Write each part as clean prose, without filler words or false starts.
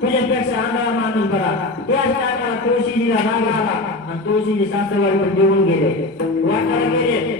तुझ्यापेक्षा आंधळा माणूस बरा. त्याच टायमाला तुळशीजीला राग आला आणि तुळशीजी सासरवाडीवर जेवून गेले, वाटायला गेले.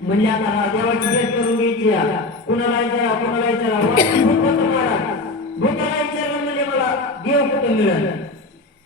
म्हणजे आता देवाची भेट करून घ्यायची. कुणाला विचारा कुणाला विचारा भूताला विचारलं म्हणजे मला देव कुठं मिळेल,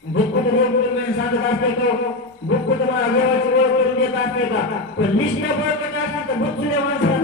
भूत कुठं देव कुठं मिळेल सांगत असते का? भूत कुठं मला देवाची ओळख करून देत असते का? पण निष्ठा बळकट असते तर भूत सुद्धा माणसाला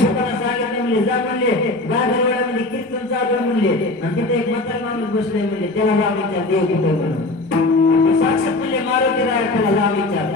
भूताला सांगितलं म्हणजे जा म्हणले गाजरवाड्यामध्ये कीर्तन चालू म्हणले आणि तिथे एक म्हातारा माणूस बसले म्हणले त्याला जा विचार देव कुठं म्हणून. साक्षात म्हणले मारुती राय त्याला जा विचार.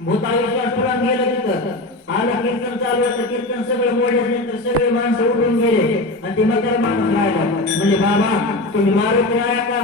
भूताविश्वास पुरा गेलं तिथं आलं कीर्तन चालू होतं. कीर्तन सगळं मोडल्यानंतर सगळे माणसं उठून गेले आणि ते म्हातारा माणूस राहिला. म्हणजे बाबा तुम्ही मारुती राय का?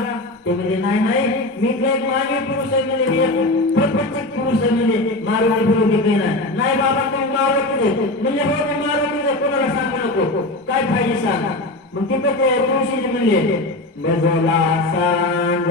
ते म्हणजे नाही नाही मी एक मानवी पुरुष आहे म्हणजे मी प्रत्येक पुरुष आहे म्हणजे मारुती पुरुष काही नाही बाबा तुम्ही मारुती म्हणजे हो मी मारुती कोणाला सांगू नको काय पाहिजे सांग. मग तिथं ते पुरुषी म्हणले गजला सांग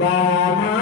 बाबा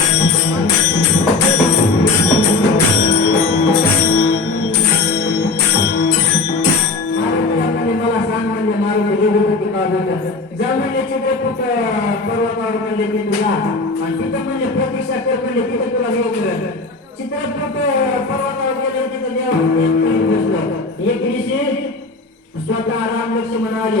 स्वतः राम लक्ष्मण आले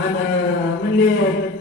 आणि म्हणले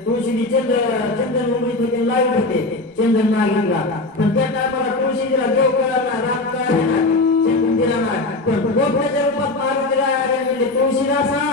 तुळशीने चंदन उघडीत होते लाईट होते चंदन मागितला. पण त्या टायमाला तुळशीला देव कळाला राम कळाला चंदन दिला नाही. पण गोपण्याच्या रूपात मारुतीला आले म्हणजे तुळशीदासा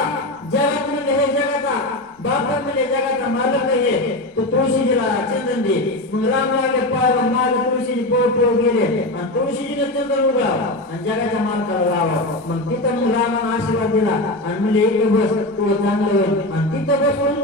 जगात म्हणजे हे जगाचा बाप म्हणजे जगाचा मालक आहे तो तुळशीजीला चंदन दे. मग राम लागे पाय माग तुळशीजी पळ गेले आणि तुळशीजीने चंदन उघडावा आणि जगाच्या मालकाला लावा. मग तिथं मग रामाने आशीर्वाद दिला आणि म्हणजे इथं बस तू चांगलं होईल. आणि तिथं बसून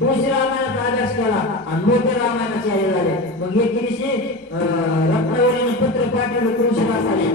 तुळशी रामायणाचा आदेश केला आणि मोठे रामायणाचे हे झाले. मग एक दिवशी रत्नावलीने पत्र पाठवलं तुळशीदासाने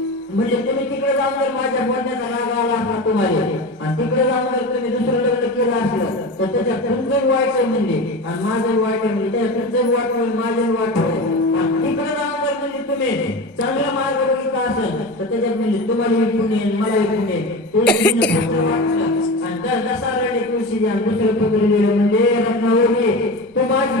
म्हणजे तुम्ही तिकडे जाऊन जर माझ्या बोलण्याचा राग आला असला तुम्हाला आणि तिकडे जाऊन जर तुम्ही दुसरं लग्न केलं असलं तर त्याच्या तुमचं वाईट आहे म्हणले आणि माझं वाईट आहे म्हणजे त्या तुमचं वाट होईल माझं वाट होईल. आणि तिकडे जाऊन जर म्हणजे तुम्ही चांगला मार्ग बघितला असेल तर त्याच्यात म्हणजे तुम्हाला विकून येईल मला विकून येईल. तुळशीने पत्र वाटलं आणि दसा रडे तुळशीने आणि दुसरं पत्र लिहिलं म्हणजे रत्नावली तो माझी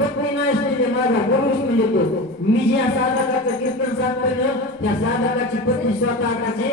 पत्नी नाही म्हणजे माझा गुरुश म्हणजे तो मी ज्या साधकाचं कीर्तन सांगतोय ना त्या साधकाची पत्नी स्वतःची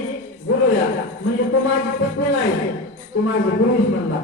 गुरु या म्हणजे तो माझी पत्नी नाही तो माझा गुरुश म्हणला.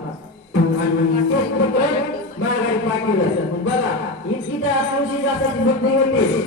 आणि तोच पत्र माघारी पाठवलं. बघा इतकी त्या तुळशीदासाची भक्ती होती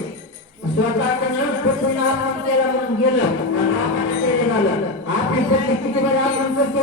स्वतःच्या पत्नीला आपण केला म्हणून गेलं आणि रामाने झालं. आपली पत्नी किती बरं आपण करतो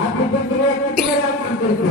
आपली पत्नी किती बरं आपण करतो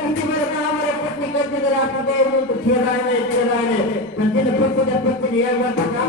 किती बरं आम्हाला पत्नी करते तर आपण काय म्हणतो ते राहिले पण त्याने फक्त त्या पत्नीने या वर्षाचा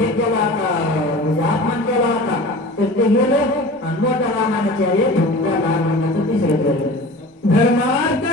हे केला होता अपमान केला होता तर ते गेलं आणि मोठा रामायणाचे आहे त्या रामायणाचं तिसरं झालं धर्मार्थ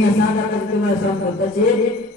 या साधा तुम्हाला सांगतो त्याचे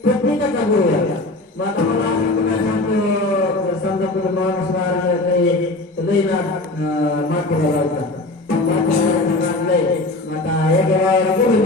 प्रत्येकाचा गुरु आहे. मग आता मला असं तुम्हाला सांगतो समजा कुठं माणूस लय ना मातीला लावतात आता एका गावाला गेलो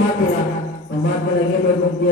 मातीला गेलो मग ते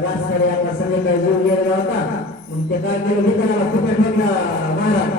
रास्ताने आता संध्याकाळी जोड गेलेला होता. मग ते काय केलं मित्राला फुकट ठेवला महाराज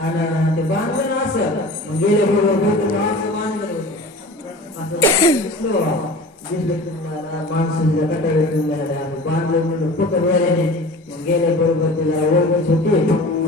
आणि ते बांधलं ना असं मग गेले बरोबर असं बांधलं असं माणसं कटा बांधलं म्हणून फुकट वेळेने मग गेल्या बरोबर ते जरा ओळखच होती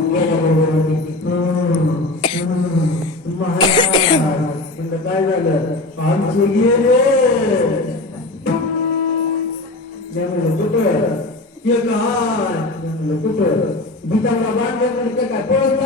गेल्या बरोबर होती काय झालं आमचे गेले कुठं ते काय कुठं गीताला बांधलं ते काय पळत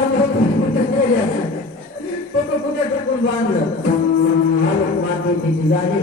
कुठे टकून बांधलं आलो माती तिची झाली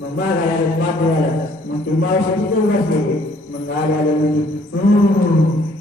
मग मागायला मातीवाला मग ती मावशी तिथं बसले मग आले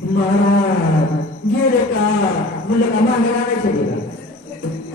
महाराज गेले का म्हणलं का मागे आणायचं का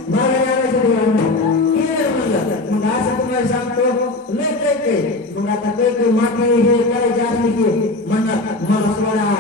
मागे आणायचं गेले म्हणलं मग असं तुम्हाला सांगतो लय काही मग आता काही माती हे करायचे असले की म्हणतात मला सोडा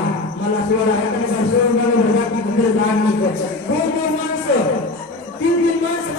सोडून माणसं तीन माणसं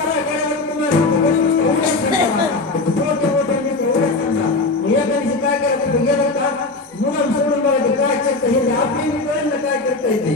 काय करायचं गेलं का मुलं सोडून बघायचं काय करतं हे आपली कळेल ना काय करता येते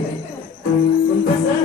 पण कसं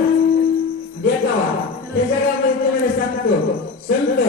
देखावा त्या जगामध्ये तुम्हाला सांगतो संत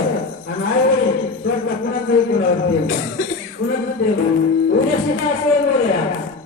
आणि आई वडील स्वतः कुणाचंही कुणाचं प्रेम उद्या सीता सोडून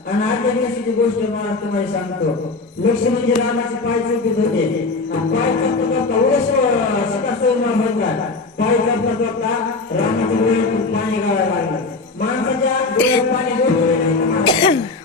आणि आजच्या दिवशीची गोष्ट मला तुम्हाला सांगतो लक्ष्मी म्हणजे रामाचे पाय चुकीत होते पाय चुकता उद्या सीता सोडून म्हणतात पाय चुकता रामाच्या डोळ्यातून पाणी गाळायला लागलं माणसाच्या डोळ्यात पाणी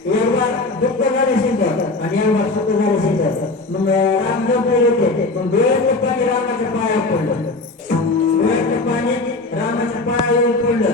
एवढा दुःख झाले सिंचर आणि एवढा सुख झाले सिंचर मग राम जपले होते पण डोळ्यातलं पाणी रामाच्या पायावर पडलं डोळ्यातलं पाणी रामाच्या पायावर पडलं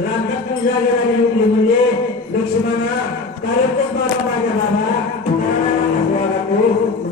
राम जपली जागे लागले उठले म्हणजे लक्ष्मणा कार्यक्रम बाबा माझ्या बाबा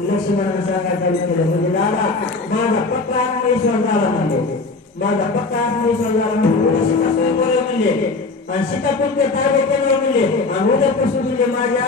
लक्ष्मणाने सांगायला चालू केलं म्हणजे दादा माझा पक्का आत्मविश्वास झाला म्हणजे माझा पक्का आत्मविश्वास झाला म्हणजे सीता स्वयंवर म्हणले आणि सीतापूर ते ताब्यात केलं म्हणले आणि उद्यापासून म्हणजे माझ्या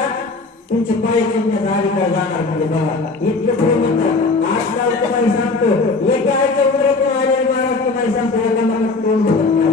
तुमचे पाय तुमच्या अधिकार जाणार म्हणजे बघा इतकं प्रेम म्हणतात आजकाल तुम्हाला सांगतो एका आईच्या उद्रेक आलेले महाराज तुम्हाला सांगतो एकामेकाचं तोंड बघत नाही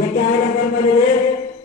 एका आईला जन्मलेले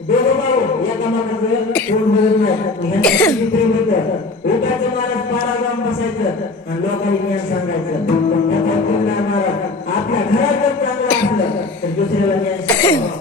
दोघं भाऊ एकामेकाचं तोंड बघत नाही ह्यांचं किती प्रेम होतं उठायचं महाराज पारा जाऊन बसायचं आणि लोकांनी ज्ञान सांगायचं महाराज आपल्या घरात जर चांगलं असलं तर दुसऱ्याला ज्ञान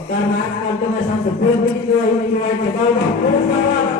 कारण आजकाल तुम्हाला सांगतो प्रत्येक किंवा वाईट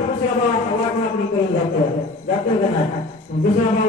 दुसरा भाव वाट वाकडी करून जातो का नाही दुसरा भाव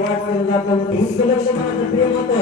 वाट करून जातो इतकं लक्ष्मणाचं प्रेम होतं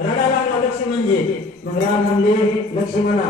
रडा लागला लक्ष्मण म्हणजे मग राम म्हणले लक्ष्मणा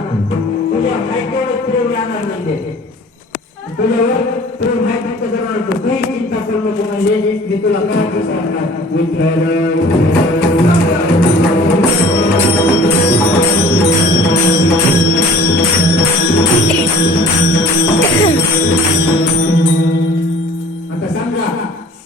तुझ्या हायकोर्ट प्रेम राहणार म्हणजे तुझ्यावर प्रेम हायकोर्ट करणार तू काही चिंता करू नको म्हणजे मी तुला काय सांगणार आता समजा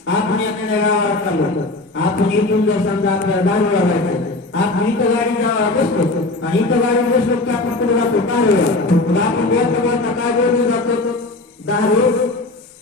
आपण एखाद्या गावात चाललो आपण इथून जर समजा आपल्याला दारूला जायचं आपण इथं गाडी बसलो आणि इथं गाडी बसलो की आपण कुठे जातो दारूला आपण बोलता बोलता काय बोलून जातो दारू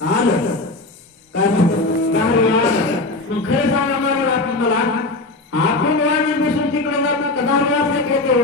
आलं काय म्हणतो दारू आलं मग खरं सांगा मला आपण मला आपण वाणी बसून तिकडे जातो का दारू आपल्या घेतो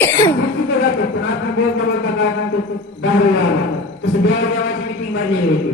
तिथं जातो पण आपण बोलता बोलता काय म्हणतो दारू आला तसं देवाची मिटिंग मारली होती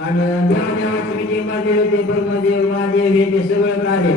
आणि देवाची मिटिंग मारली होते ब्रह्मदेव महादेव हे ते सगळं आले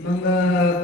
मग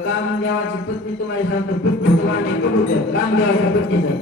कामदेवाची पत्नी तुम्हाला सांगतो पत्नीचं वाणे कबूतर कामदेवाच्या पत्नीचं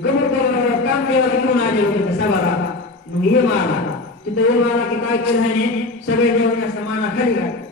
कबूतर कामदेवाला घेऊन आले होते सभाला मग हे मारला तिथं हे मारला की काय केलं ह्याने सगळ्या देवाने असं माना खाली घातला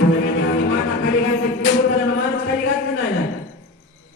सगळ्या देवाने माना खाली घातला कबूतरानं मानच खाली घातलं नाही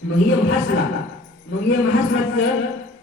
मग ये हसला मग ये हसलाच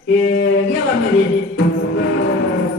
गेला मध्ये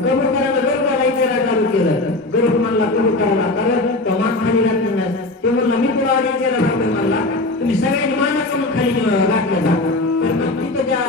कबूतराला गरुडाला इचारा चालू केलं गरुड म्हणला कबूतराला कारण तो मान खाली घातलं नाही ते म्हणला मी तुला आधी इचारा लागतोय म्हणला तुम्ही सगळ्यांनी माना करून खाली घातलं जा तर मग तिथं त्या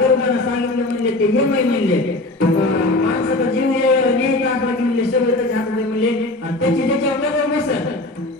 गरुडानं सांगितलं म्हणले ते येमय म्हणले माणसाचा जीव न्यायचा असला की म्हणले सगळं त्याच्या हातात म्हणले आणि त्याची ज्याच्यावर नजर बसत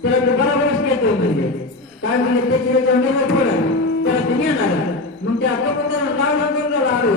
त्याला तो बरोबरच नेतो म्हणले काय म्हणजे त्याची जमिनीवर पडत त्याला ते येणार मग त्या कबुतराला लावलं जंगल आलो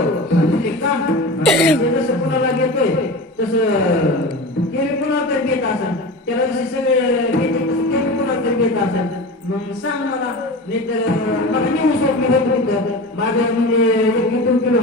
ते काम ते जसं कुणाला घेतोय तसं केळी कुणाला तर घेत असेल त्याला जसे सगळे घेते तसं केळी कुणाला तर घेत असेल मग सांग मला नाही तर मला नेहमी सोपी होत होतं माझं म्हणजे इथून किलो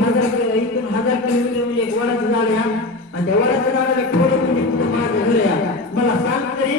इथून 1000 किलोमीटर म्हणजे एक वडाचं झाड या आणि त्या वडाच्या झाडाला थोडं म्हणजे कुठं माझं घर या मला सांग तरी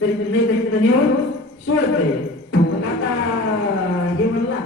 नाही तर तिथं नेऊन सोडतंय मग आता हे म्हणला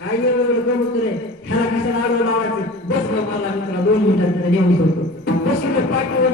काय एवढं कबूतर आहे ह्याला कशाला आडवं लावायचं बस मला मित्रा 2 मिनिटात तिथं नेऊन सोडतो बसलं पाठीवर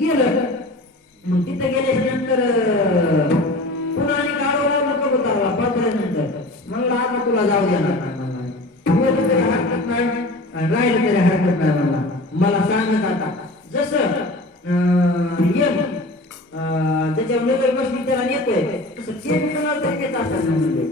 गेलं मग तिथं गेल्याच्या नंतर पुन्हा आणि गाडवला कबुतराला पाठवल्यानंतर म्हणलं आता तुला जाऊ देणार तरी हरकत नाही आणि राहिलं तरी हरकत नाही मला मला सांगत आता जसं त्याच्या नगर बसली त्याला नेतोय तसं ते मी कोणाला तरी घेत असतात म्हणजे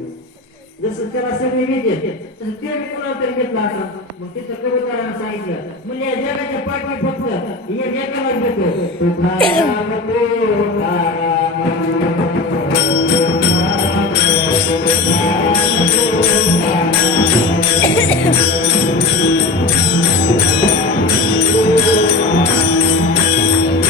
जसं त्याला सगळे नेते तसं ते मी कोणाला तरी घेतलं असं मग तिथं कबुतरानं सांगितलं म्हणजे जगाच्या पाठी फक्त एकालाच घेतो